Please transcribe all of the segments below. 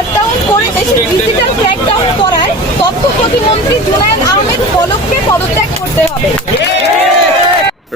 Shutdown করে দেশে digital crackdown করায় তথ্য প্রতিমন্ত্রী জুনায়েদ আহমেদ পলককে পদত্যাগ করতে হবে।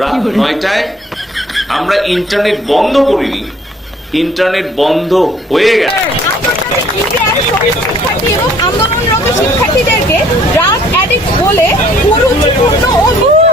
রাত ৯টায় আমরা ইন্টারনেট বন্ধ করিনি, ইন্টারনেট বন্ধ হয়ে গেছে। শিক্ষার্থী এবং আন্দোলনরত শিক্ষার্থীদেরকে ড্রাগ অ্যাডিক্ট বলে কুরুচিপূর্ণ ও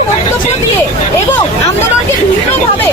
বক্তব্য দিয়ে এবং আন্দোলনকে ভিন্ন খাতে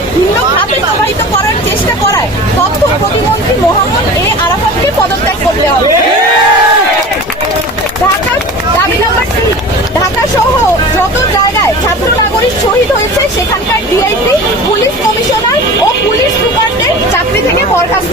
প্রবাহিত করার চেষ্টা করায় তথ্য প্রতিমন্ত্রী মোহাম্মদ এ আরাফাতকে পদত্যাগ করতে হবে। দাবি নাম্বার 3, ঢাকা সহ যত জায়গায় ছাত্র নাগরিক শহীদ হয়েছে সেখানকার ডিআইজি, পুলিশ কমিশনার ও পুলিশ সুপারদের চাকরি থেকে বরখাস্ত।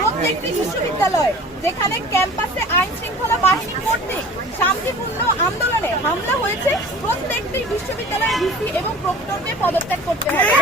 প্রত্যেকটি বিশ্ববিদ্যালয় যেখানে ক্যাম্পাসে আইন শৃঙ্খলা বাহিনী কর্তৃক শান্তিপূর্ণ আন্দোলনে হামলা হয়েছে প্রত্যেকটি বিশ্ববিদ্যালয়ের ভিসি এবং প্রক্টরকে পদত্যাগ করতে হবে।